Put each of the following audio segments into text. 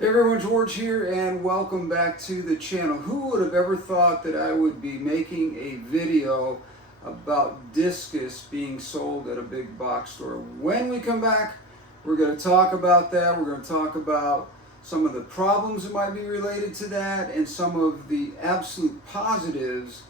Hey everyone, George here and welcome back to the channel. Who would have ever thought that I would be making a video about Discus being sold at a big box store? When we come back, we're going to talk about that. We're going to talk about some of the problems that might be related to that and some of the absolute positives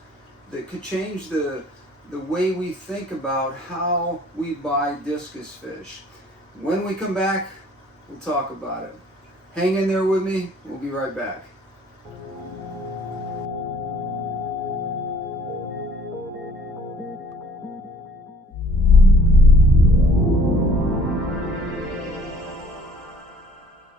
that could change the way we think about how we buy Discus fish. When we come back, we'll talk about it. Hang in there with me. We'll be right back.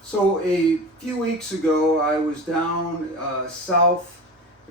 So a few weeks ago, I was down south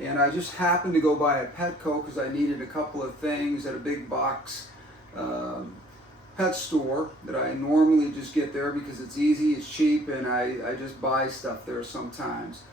and I just happened to go by a Petco because I needed a couple of things at a big box pet store that I normally just get there because it's easy, it's cheap, and I just buy stuff there sometimes.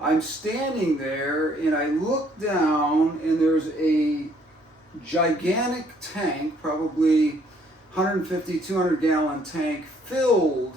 I'm standing there and I look down and there's a gigantic tank, probably 150, 200 gallon tank filled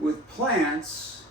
with plants,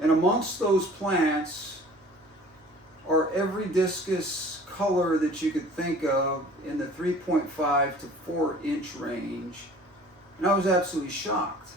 and amongst those plants are every Discus color that you could think of in the 3.5 to 4 inch range, and I was absolutely shocked.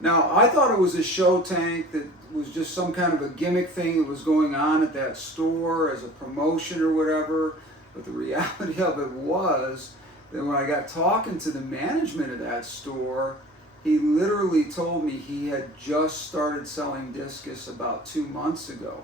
Now, I thought it was a show tank that was just some kind of a gimmick thing that was going on at that store as a promotion or whatever, but the reality of it was that when I got talking to the management of that store, he literally told me he had just started selling Discus about 2 months ago.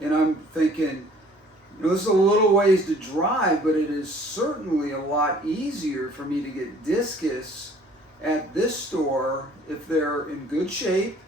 And I'm thinking, this is a little ways to drive, but it is certainly a lot easier for me to get Discus at this store if they're in good shape,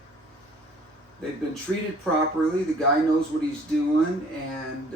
they've been treated properly, the guy knows what he's doing, and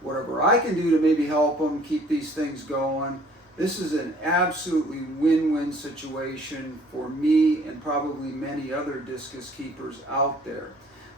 whatever I can do to maybe help him keep these things going. This is an absolutely win-win situation for me and probably many other Discus keepers out there.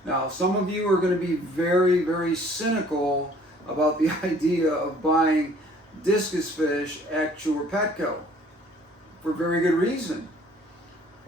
Now, some of you are going to be very, very cynical about the idea of buying Discus fish at your Petco for very good reason.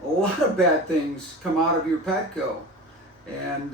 A lot of bad things come out of your Petco, and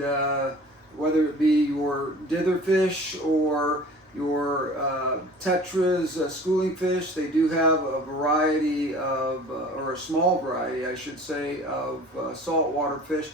whether it be your dither fish or your tetras, schooling fish, they do have a variety of, or a small variety, I should say, of saltwater fish,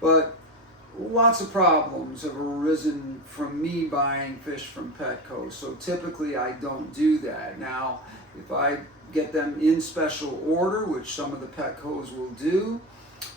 but lots of problems have arisen from me buying fish from Petco, so typically I don't do that. Now, if I get them in special order, which some of the Petcos will do,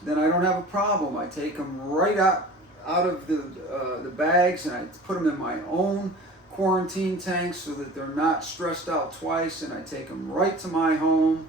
then I don't have a problem. I take them right out of the bags and I put them in my own quarantine tanks so that they're not stressed out twice, and I take them right to my home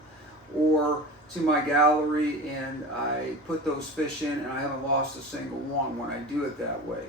or to my gallery and I put those fish in, and I haven't lost a single one when I do it that way.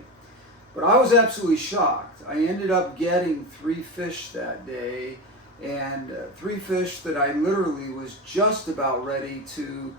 But I was absolutely shocked. I ended up getting 3 fish that day, and 3 fish that I literally was just about ready to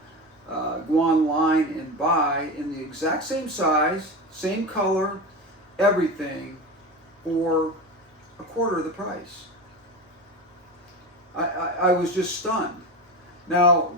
go online and buy in the exact same size, same color, everything, for a quarter of the price. I was just stunned. Now,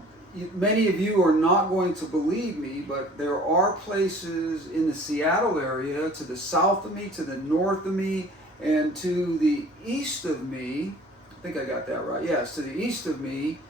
many of you are not going to believe me, but there are places in the Seattle area, to the south of me, to the north of me, and to the east of me, I think I got that right, yes, to the east of me,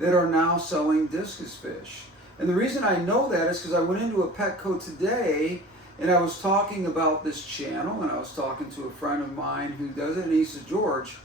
that are now selling Discus fish. And the reason I know that is because I went into a Petco today and I was talking about this channel, and I was talking to a friend of mine who does it, and he said, George,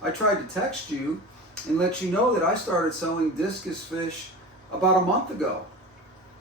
I tried to text you and let you know that I started selling Discus fish about a month ago,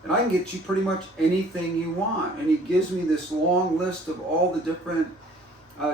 and I can get you pretty much anything you want. And he gives me this long list of all the different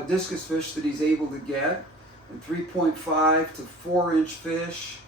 Discus fish that he's able to get, and 3.5 to 4 inch fish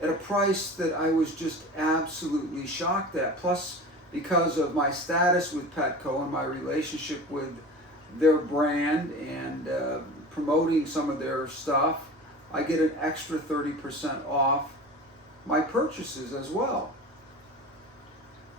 at a price that I was just absolutely shocked at. Plus, because of my status with Petco and my relationship with their brand and promoting some of their stuff, I get an extra 30% off my purchases as well.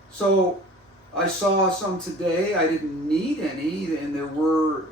So I saw some today. I didn't need any, and there were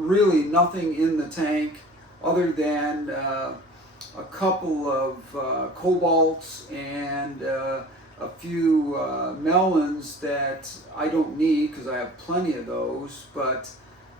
really nothing in the tank other than a couple of cobalts and a few melons that I don't need because I have plenty of those, but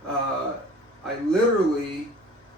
I literally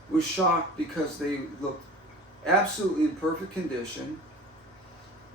was shocked because they looked absolutely in perfect condition.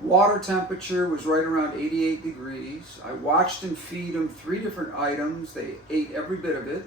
Water temperature was right around 88 degrees. I watched them feed them 3 different items. They ate every bit of it,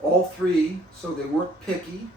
all 3, so they weren't picky.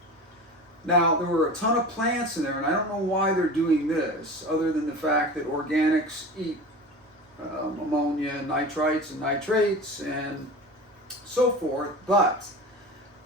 Now, there were a ton of plants in there, and I don't know why they're doing this, other than the fact that organics eat ammonia, nitrites, and nitrates, and so forth, but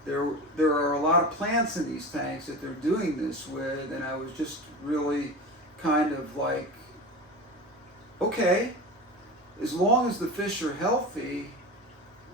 there are a lot of plants in these tanks that they're doing this with, and I was just really kind of like, okay, as long as the fish are healthy,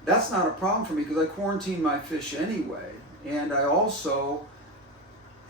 that's not a problem for me because I quarantine my fish anyway. And I also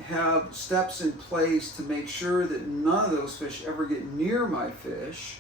have steps in place to make sure that none of those fish ever get near my fish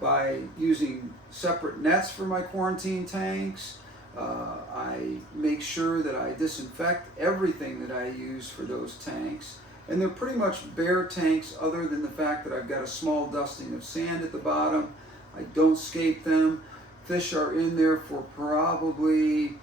by using separate nets for my quarantine tanks. I make sure that I disinfect everything that I use for those tanks. And they're pretty much bare tanks other than the fact that I've got a small dusting of sand at the bottom. I don't scape them. Fish are in there for probably,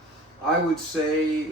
I would say,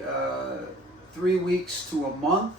3 weeks to a month.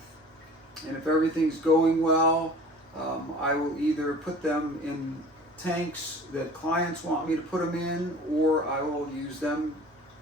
And if everything's going well, I will either put them in tanks that clients want me to put them in, or I will use them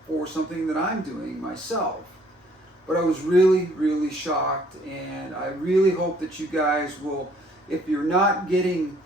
for something that I'm doing myself. But I was really, really shocked, and I really hope that you guys will, if you're not getting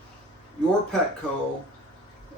your Petco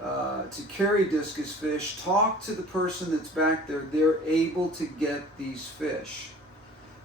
to carry discus fish, talk to the person that's back there. They're able to get these fish,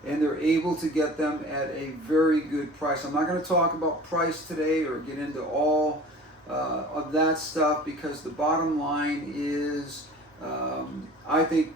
and they're able to get them at a very good price. I'm not going to talk about price today or get into all of that stuff, because the bottom line is I think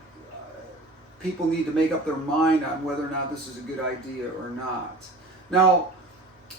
people need to make up their mind on whether or not this is a good idea or not. Now,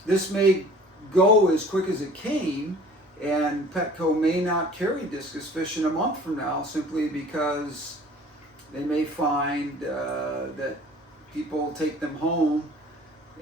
this may go as quick as it came, and Petco may not carry discus fish in a month from now simply because they may find that people take them home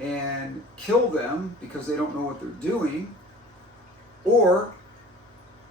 and kill them because they don't know what they're doing, or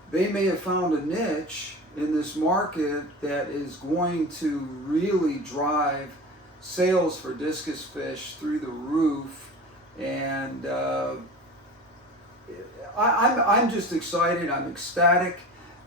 they may have found a niche in this market that is going to really drive sales for discus fish through the roof. And I'm just excited, I'm ecstatic,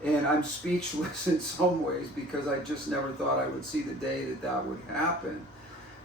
and I'm speechless in some ways because I just never thought I would see the day that that would happen.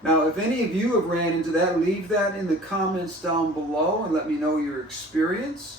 Now, if any of you have ran into that, leave that in the comments down below and let me know your experience,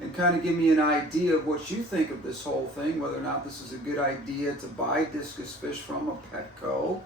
and kind of give me an idea of what you think of this whole thing, whether or not this is a good idea to buy discus fish from a Petco.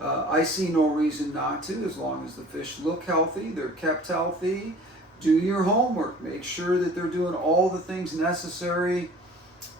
I see no reason not to, as long as the fish look healthy, they're kept healthy. Do your homework. Make sure that they're doing all the things necessary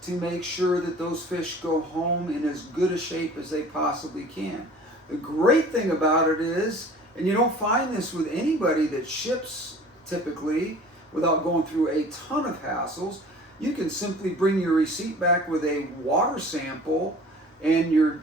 to make sure that those fish go home in as good a shape as they possibly can. The great thing about it is, and you don't find this with anybody that ships typically, without going through a ton of hassles, you can simply bring your receipt back with a water sample, and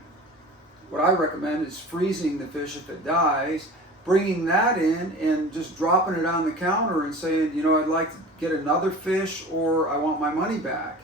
what I recommend is freezing the fish if it dies, bringing that in and just dropping it on the counter and saying, you know, I'd like to get another fish, or I want my money back.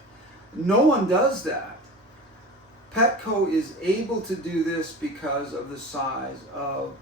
No one does that. Petco is able to do this because of the size of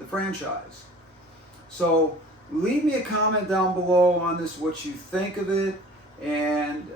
the franchise. So leave me a comment down below on this, what you think of it, and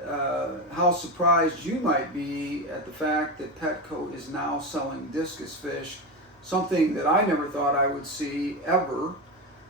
how surprised you might be at the fact that Petco is now selling discus fish, something that I never thought I would see ever,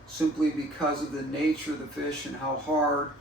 simply because of the nature of the fish and how hard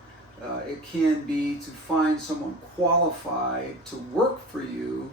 it can be to find someone qualified to work for you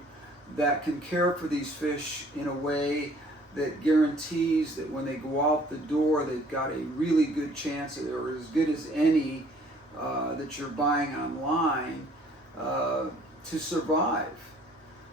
that can care for these fish in a way that guarantees that when they go out the door, they've got a really good chance, or as good as any that you're buying online, to survive.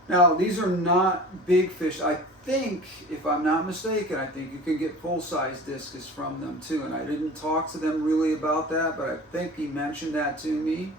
Now, these are not big fish. I think, if I'm not mistaken, I think you can get full-size discus from them too. And I didn't talk to them really about that, but I think he mentioned that to me.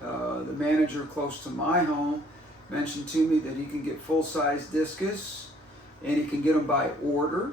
The manager close to my home mentioned to me that he can get full-size discus. and he can get them by order.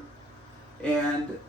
And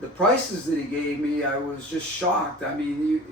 the prices that he gave me, I was just shocked. I mean,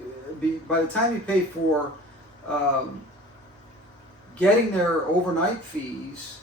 by the time you pay for getting their overnight fees,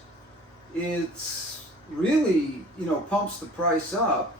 it's really, pumps the price up.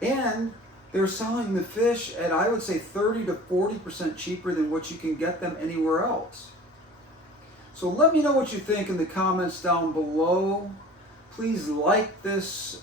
And they're selling the fish at, I would say, 30 to 40% cheaper than what you can get them anywhere else. So let me know what you think in the comments down below. Please like this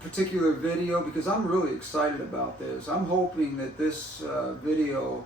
particular video, because I'm really excited about this. I'm hoping that this video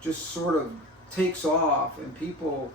just sort of takes off and people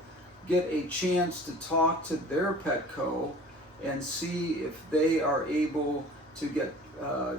get a chance to talk to their Petco and see if they are able to get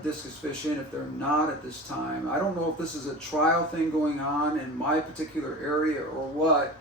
discus fish in if they're not at this time. I don't know if this is a trial thing going on in my particular area or what,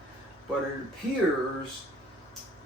but it appears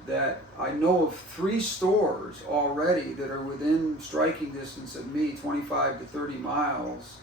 that I know of 3 stores already that are within striking distance of me, 25 to 30 miles,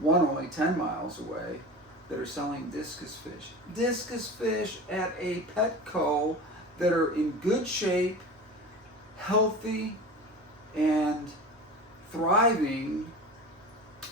one only 10 miles away, that are selling discus fish. Discus fish at a Petco that are in good shape, healthy, and thriving.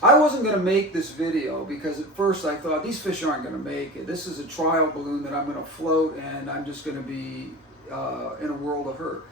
I wasn't going to make this video because at first I thought these fish aren't going to make it. This is a trial balloon that I'm going to float, and I'm just going to be in a world of hurt.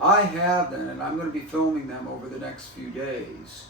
I have them, and I'm going to be filming them over the next few days.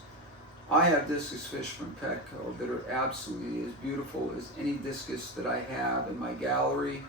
I have discus fish from Petco that are absolutely as beautiful as any discus that I have in my gallery,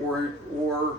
or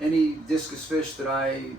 any discus fish that I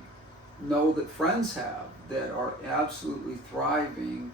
know that friends have that are absolutely thriving.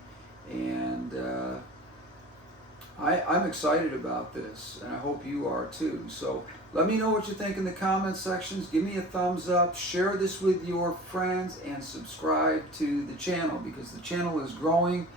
And I'm excited about this, and I hope you are too. So let me know what you think in the comment sections. Give me a thumbs up, share this with your friends, and subscribe to the channel, because the channel is growing.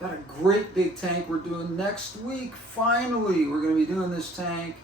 Got a great big tank we're doing next week. Finally, we're going to be doing this tank,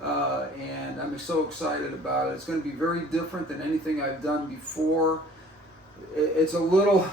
and I'm so excited about it. It's going to be very different than anything I've done before. It's a little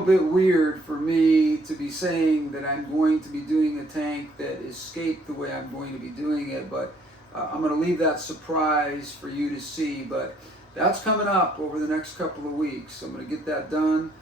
bit weird for me to be saying that I'm going to be doing a tank that escaped the way I'm going to be doing it, but I'm going to leave that surprise for you to see. But that's coming up over the next couple of weeks. I'm going to get that done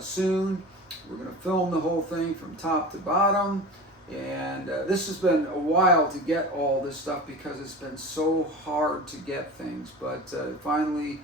soon. We're going to film the whole thing from top to bottom, and this has been a while to get all this stuff because it's been so hard to get things, but finally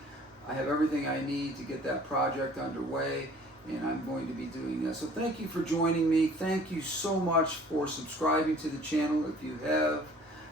I have everything I need to get that project underway, and I'm going to be doing that. So thank you for joining me. Thank you so much for subscribing to the channel if you have.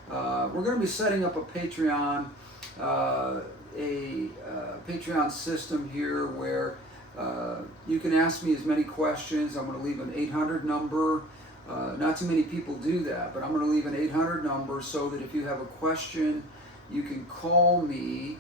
We're going to be setting up a Patreon, Patreon system here where you can ask me as many questions. I'm going to leave an 800 number. Not too many people do that, but I'm going to leave an 800 number so that if you have a question, you can call me.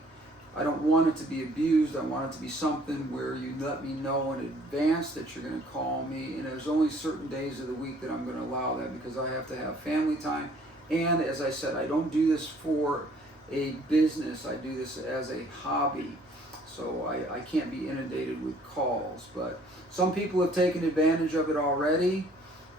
I don't want it to be abused. I want it to be something where you let me know in advance that you're going to call me. And there's only certain days of the week that I'm going to allow that, because I have to have family time. And as I said, I don't do this for a business. I do this as a hobby. So I can't be inundated with calls. But some people have taken advantage of it already.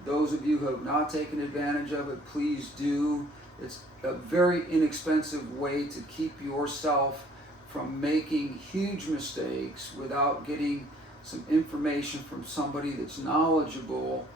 Those of you who have not taken advantage of it, please do. It's a very inexpensive way to keep yourself from making huge mistakes without getting some information from somebody that's knowledgeable,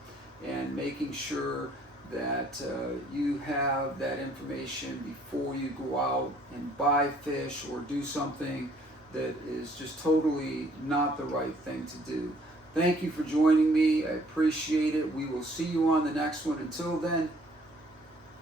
and making sure that you have that information before you go out and buy fish or do something that is just totally not the right thing to do. Thank you for joining me. I appreciate it. We will see you on the next one. Until then,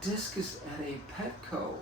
discus at a Petco.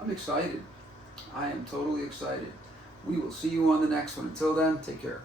I'm excited. I am totally excited. We will see you on the next one. Until then, take care.